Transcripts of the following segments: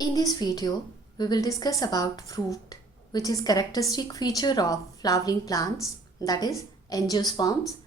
In this video, we will discuss about fruit, which is characteristic feature of flowering plants, that is angiosperms.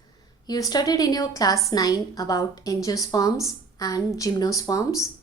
You studied in your class 9 about angiosperms and gymnosperms.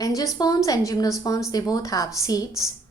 Angiosperms and gymnosperms, they both have seeds,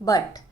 but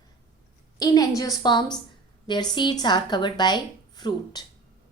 in angiosperms, their seeds are covered by fruit,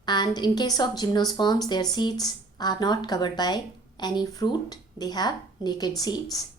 and in case of gymnosperms, their seeds are not covered by any fruit, they have naked seeds.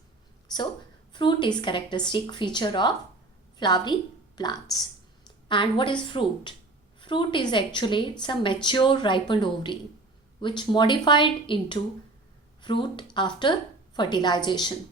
So, fruit is characteristic feature of flowering plants. And what is fruit? Fruit is actually some mature ripened ovary which modified into fruit after fertilization.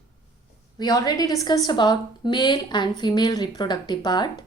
We already discussed about male and female reproductive part.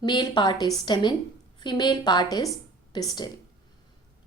Male part is stamen, female part is pistil.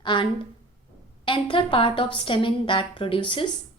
And anther part of stamen that produces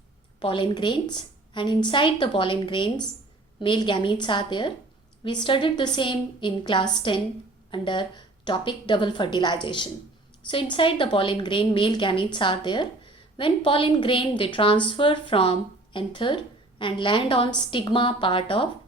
pollen grains, and inside the pollen grains male gametes are there. We studied the same in class 10 under topic double fertilization. So inside the pollen grain male gametes are there. When pollen grain they transfer from anther and land on stigma part of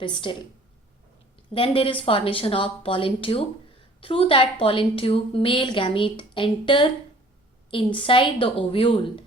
pistil. Then there is formation of pollen tube. Through that pollen tube male gamete enter inside the ovule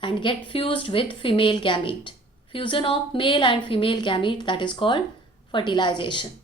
and get fused with female gamete. Fusion of male and female gamete, that is called fertilization.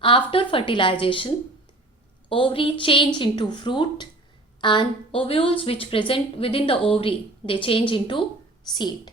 After fertilization, ovary change into fruit and ovules which present within the ovary, they change into seed.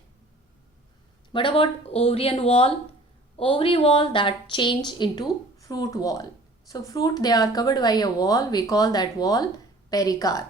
What about ovarian wall? Ovary wall that change into fruit wall. So fruit they are covered by a wall, we call that wall pericarp.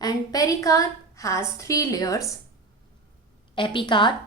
And pericarp has three layers: epicarp,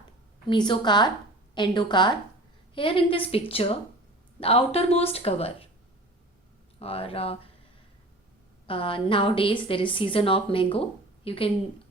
mesocarp, endocarp. Here in this picture, the outermost cover, or nowadays there is season of mango. You can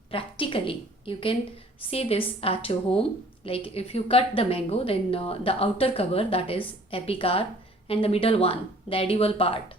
see this at your home. Like if you cut the mango, then the outer cover, that is epicarp, and the middle one, the edible part,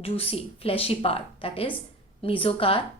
juicy, fleshy part, that is mesocarp.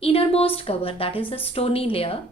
Innermost cover, that is a stony layer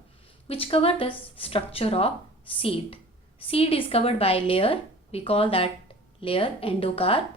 which cover the structure of seed. Seed is covered by layer, we call that layer endocarp.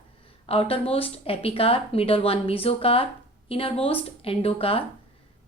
Outermost epicarp, middle one mesocarp, innermost endocarp.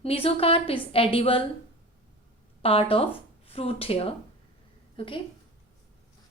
Mesocarp is edible part of fruit here. Okay.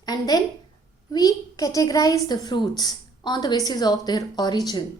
And then we categorize the fruits on the basis of their origin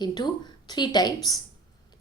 into three types.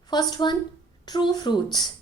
First one, true fruits.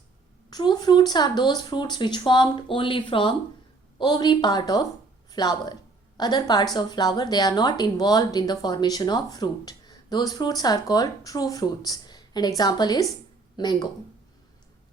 True fruits are those fruits which formed only from ovary part of flower. Other parts of flower, they are not involved in the formation of fruit. Those fruits are called true fruits. An example is mango.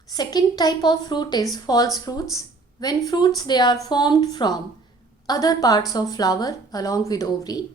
Second type of fruit is false fruits. When fruits they are formed from other parts of flower along with ovary.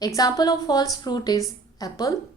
Example of false fruit is apple.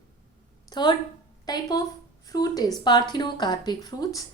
Third type of fruit is parthenocarpic fruits.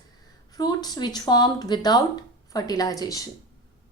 Fruits which formed without fertilization.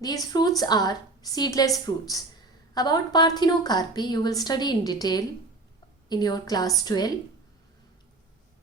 These fruits are seedless fruits. About parthenocarpy you will study in detail in your class 12.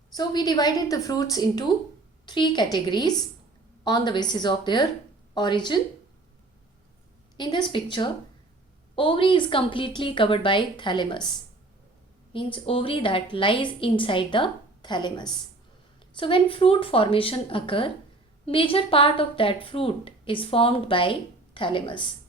So we divided the fruits into three categories on the basis of their origin. In this picture, ovary is completely covered by thalamus. Means ovary that lies inside the thalamus. So when fruit formation occur, major part of that fruit is formed by thalamus.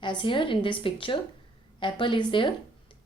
As here in this picture, apple is there.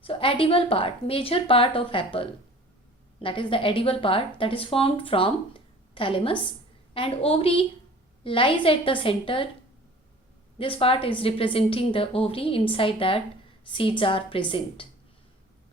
So edible part, major part of apple, that is the edible part, that is formed from thalamus, and ovary lies at the center. This part is representing the ovary, inside that seeds are present.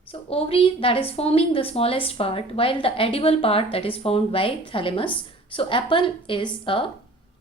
So ovary that is forming the smallest part, while the edible part that is formed by thalamus. So apple is a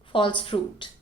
false fruit.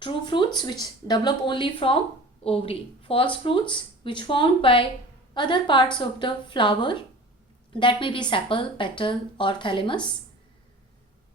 True fruits which develop only from ovary. False fruits which formed by other parts of the flower, that may be sepal, petal or thalamus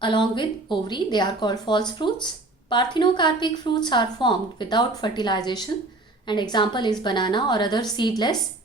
along with ovary, they are called false fruits. Parthenocarpic fruits are formed without fertilization, and example is banana or other seedless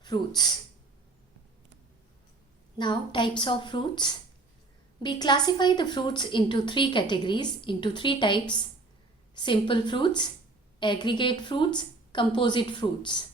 fruits. Now types of fruits. We classify the fruits into three categories, into three types: simple fruits, aggregate fruits, composite fruits.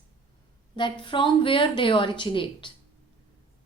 That from where they originate,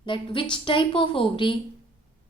that which type of ovary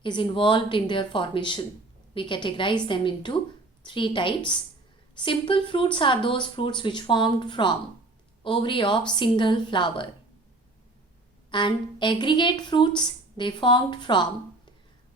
is involved in their formation. We categorize them into three types. Simple fruits are those fruits which formed from ovary of single flower. And aggregate fruits, they formed from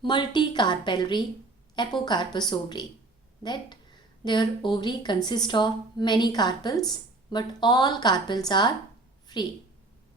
multicarpellary apocarpous ovary. That their ovary consists of many carpels, but all carpels are free.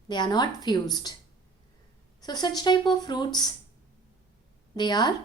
They are not fused. So such type of fruits, they are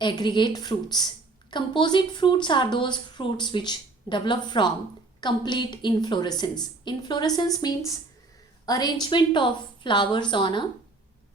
aggregate fruits. Composite fruits are those fruits which develop from complete inflorescence. Inflorescence means arrangement of flowers on a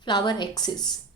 flower axis.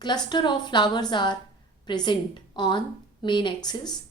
Cluster of flowers are present on main axis.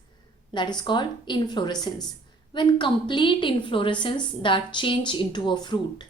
That is called inflorescence. When complete inflorescence that change into a fruit,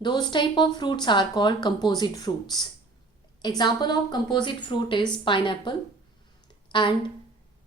those type of fruits are called composite fruits. Example of composite fruit is pineapple. And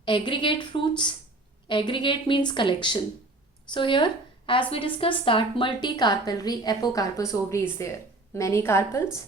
aggregate fruits, aggregate means collection. So here, as we discussed, that multicarpellary apocarpous ovary is there. Many carpels,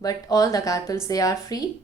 but all the carpels, they are free.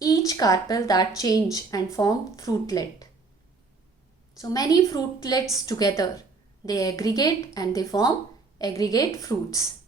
Each carpel that change and form fruitlet. So many fruitlets together, they aggregate and they form aggregate fruits.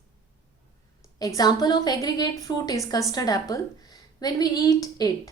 Example of aggregate fruit is custard apple. When we eat it,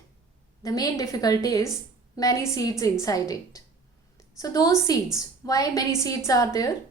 the main difficulty is many seeds inside it. So those seeds, why many seeds are there?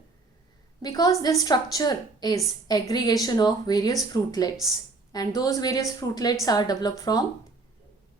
Because the structure is aggregation of various fruitlets, and those various fruitlets are developed from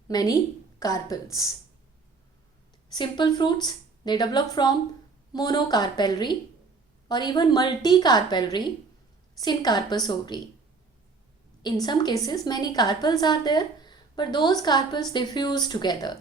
many carpels. Simple fruits, they develop from monocarpellary or even multicarpellary syncarpous ovary. In some cases, many carpels are there, but those carpels, they fuse together.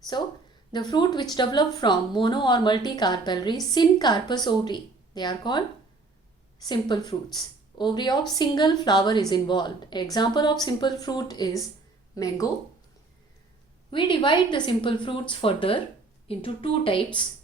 So, the fruit which develop from mono or multicarpellary syncarpous ovary, they are called simple fruits. Ovary of single flower is involved. Example of simple fruit is mango. We divide the simple fruits further into two types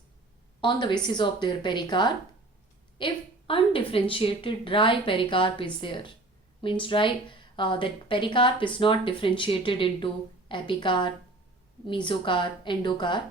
on the basis of their pericarp. If undifferentiated dry pericarp is there, means dry, that pericarp is not differentiated into epicarp, mesocarp, endocarp,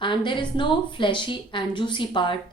and there is no fleshy and juicy part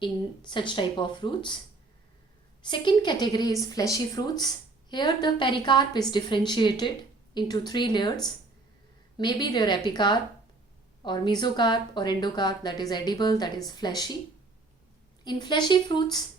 in such type of fruits. Second category is fleshy fruits. Here the pericarp is differentiated into three layers. Maybe their epicarp or mesocarp or endocarp, that is edible, that is fleshy. In fleshy fruits,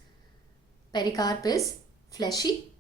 pericarp is fleshy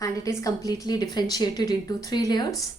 and it is completely differentiated into three layers.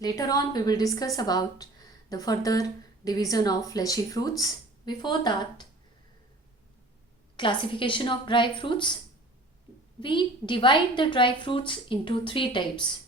Later on we will discuss about the further division of fleshy fruits. Before that, classification of dry fruits. We divide the dry fruits into three types.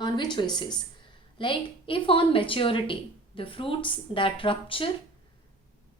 On which basis? Like if on maturity, the fruits that rupture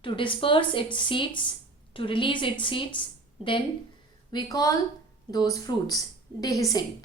to disperse its seeds, to release its seeds, then we call those fruits dehiscent.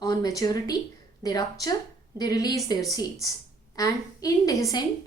On maturity, they rupture, they release their seeds. And indehiscent,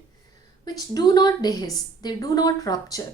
which do not dehisce, they do not rupture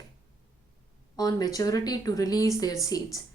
on maturity to release their seeds.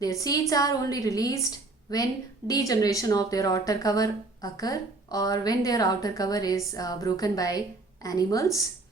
Their seeds are only released when degeneration of their outer cover occur or when their outer cover is broken by animals.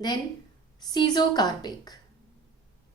Then schizocarpic.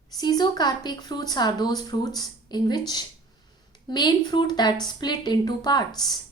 Schizocarpic fruits are those fruits in which main fruit that split into parts.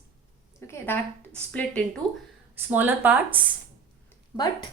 Okay, that split into smaller parts, but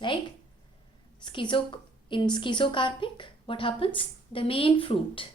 like in schizocarpic, what happens? The main fruit,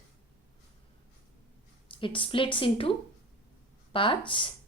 it splits into parts,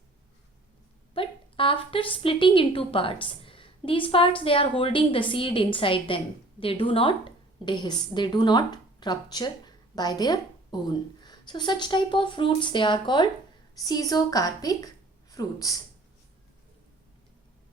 but after splitting into parts, these parts, they are holding the seed inside them. They do not dehisce, they do not rupture by their own. So such type of fruits, they are called schizocarpic fruits.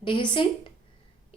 Dehiscent,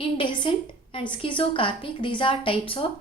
indehiscent and schizocarpic, these are types of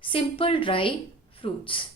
simple dry fruits.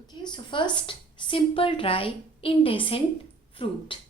Okay, so first, simple dry indehiscent fruit.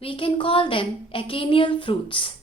We can call them acennial fruits.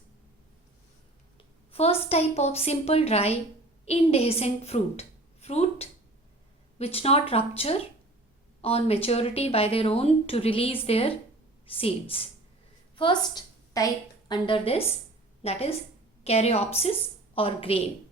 first type of simple dry indehiscent fruit. Fruit which not rupture on maturity by their own to release their seeds. First type under this, that is Caryopsis or grain.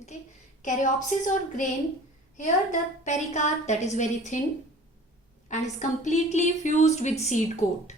Okay, Caryopsis or grain, here the pericarp that is very thin and is completely fused with seed coat.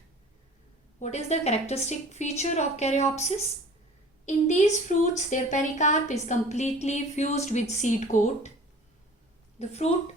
What is the characteristic feature of Caryopsis? In these fruits, their pericarp is completely fused with seed coat. The fruit,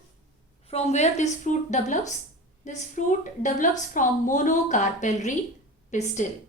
from where this fruit develops? This fruit develops from monocarpellary pistil.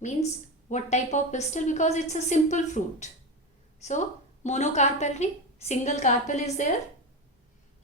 Means what type of pistil? Because it's a simple fruit. So monocarpellary, single carpel is there.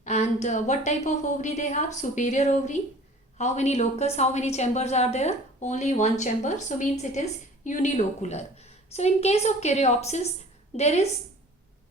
And what type of ovary they have? Superior ovary. How many locus, how many chambers are there? Only one chamber. So means it is unilocular. So in case of Caryopsis, there is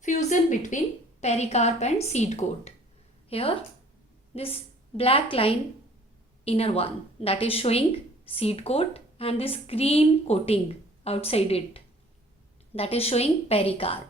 fusion between pericarp and seed coat. Here this black line, inner one, that is showing seed coat, and this green coating outside it, that is showing pericarp.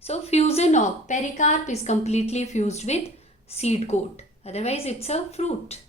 So fusion of pericarp is completely fused with seed coat. Otherwise it's a fruit.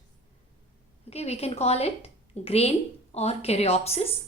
Okay, we can call it grain or Caryopsis.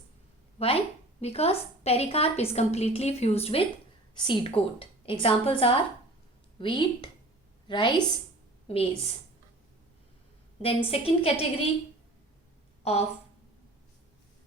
Why? Because pericarp is completely fused with seed coat. Examples are wheat, rice, maize. Then second category of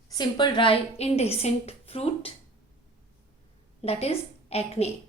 simple dry indehiscent fruit, that is acne.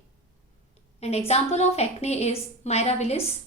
An example of acne is mirabilis.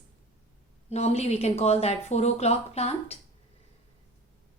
Normally we can call that 4 o'clock plant.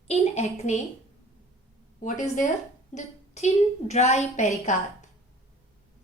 In acne, what is there? The thin dry pericarp.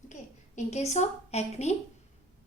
Okay. In case of acne,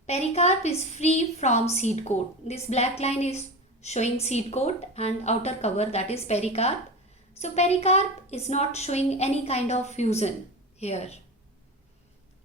pericarp is free from seed coat. This black line is showing seed coat and outer cover, that is pericarp. So pericarp is not showing any kind of fusion here.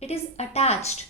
It is attached,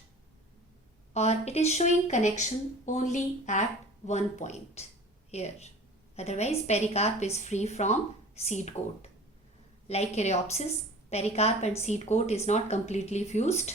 or it is showing connection only at one point here. Otherwise pericarp is free from seed coat. Like Caryopsis, pericarp and seed coat is not completely fused.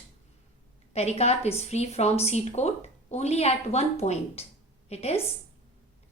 Pericarp is free from seed coat only at one point. It is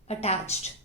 attached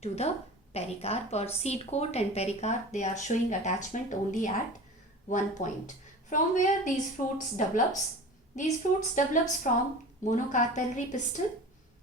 to the pericarp, or seed coat and pericarp, they are showing attachment only at one point. From where these fruits develops? These fruits develops from monocarpellary pistil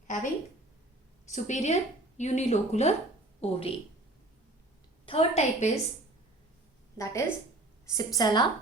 having superior unilocular ovary. Third type is, that is Cypsela,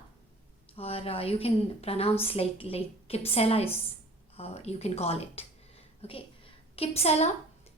or you can pronounce like Cypsela is you can call it. Okay, Cypsela,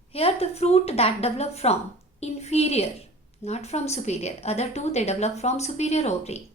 here the fruit that develop from inferior, not from superior. Other two they develop from superior ovary,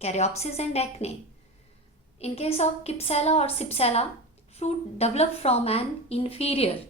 Caryopsis and acne. In case of Cypsela or Cypsela, fruit develop from an inferior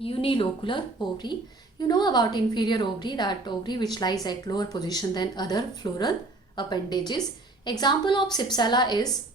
unilocular ovary. You know about inferior ovary, that ovary which lies at lower position than other floral appendages. Example of Cypsela is,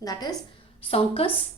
that is Sonchus,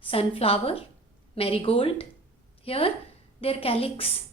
sunflower, marigold. Here their calyx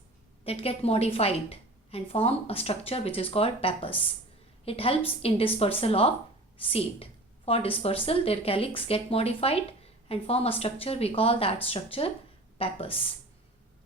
that get modified and form a structure which is called pappus. It helps in dispersal of seed. For dispersal, their calyx get modified and form a structure. We call that structure pappus.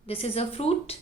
This is a fruit.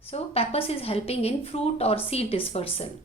So pappus is helping in fruit or seed dispersal.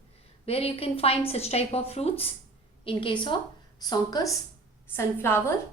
Where you can find such type of fruits? In case of Sonchus, sunflower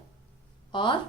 or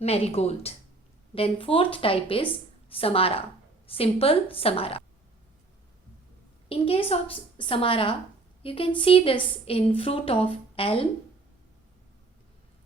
marigold. Then fourth type is Samara, simple Samara. In case of Samara, you can see this in fruit of elm.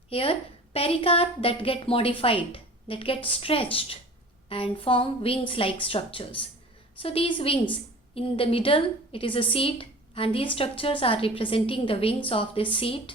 Here pericarp that get modified, that get stretched and form wings like structures. So these wings, in the middle it is a seed, and these structures are representing the wings of this seed.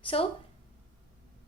So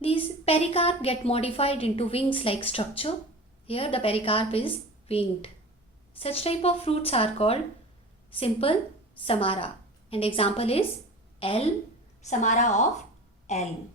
these pericarp get modified into wings like structure. Here the pericarp is winged. Such type of fruits are called simple Samara, and example is elm, Samara of elm.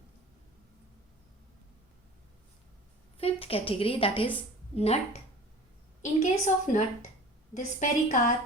Fifth category, that is nut. In case of nut, this pericarp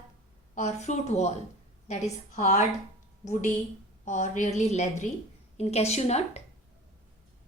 or fruit wall, that is hard, woody, or really leathery. In cashew nut,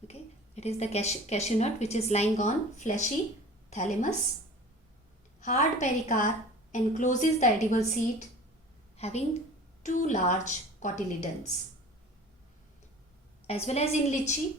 okay, it is the cashew nut which is lying on fleshy thalamus. Hard pericarp encloses the edible seed having two large cotyledons. As well as in lychee,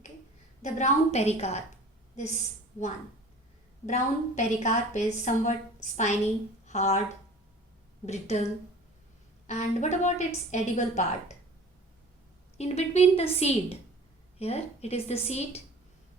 okay, the brown pericarp, this one. Brown pericarp is somewhat spiny, hard, brittle. And what about its edible part? In between the seed, here it is the seed,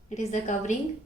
it is the covering.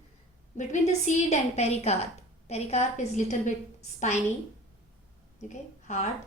Between the seed and pericarp is little bit spiny, okay, hard.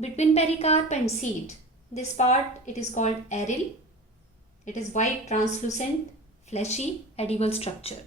Between pericarp and seed, this part it is called aril. It is white, translucent, fleshy, edible structure.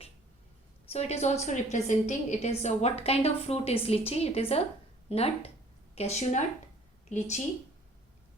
So it is also representing, it is what kind of fruit is lychee? It is a nut, cashew nut, lychee,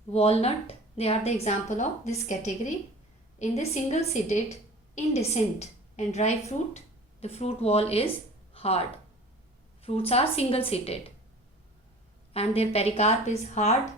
walnut. They are the example of this category. In the single seeded, indehiscent and dry fruit, the fruit wall is hard. Fruits are single seeded and their pericarp is hard.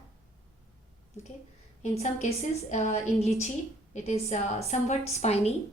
Okay. In some cases, in lychee, it is somewhat spiny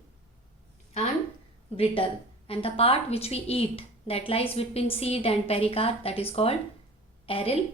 and brittle. And the part which we eat that lies between seed and pericarp, that is called aril.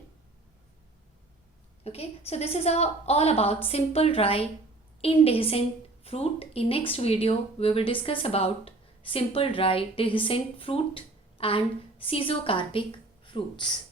Okay, so this is all about simple dry indehiscent fruit. In next video, we will discuss about simple dry dehiscent fruit and schizocarpic fruits.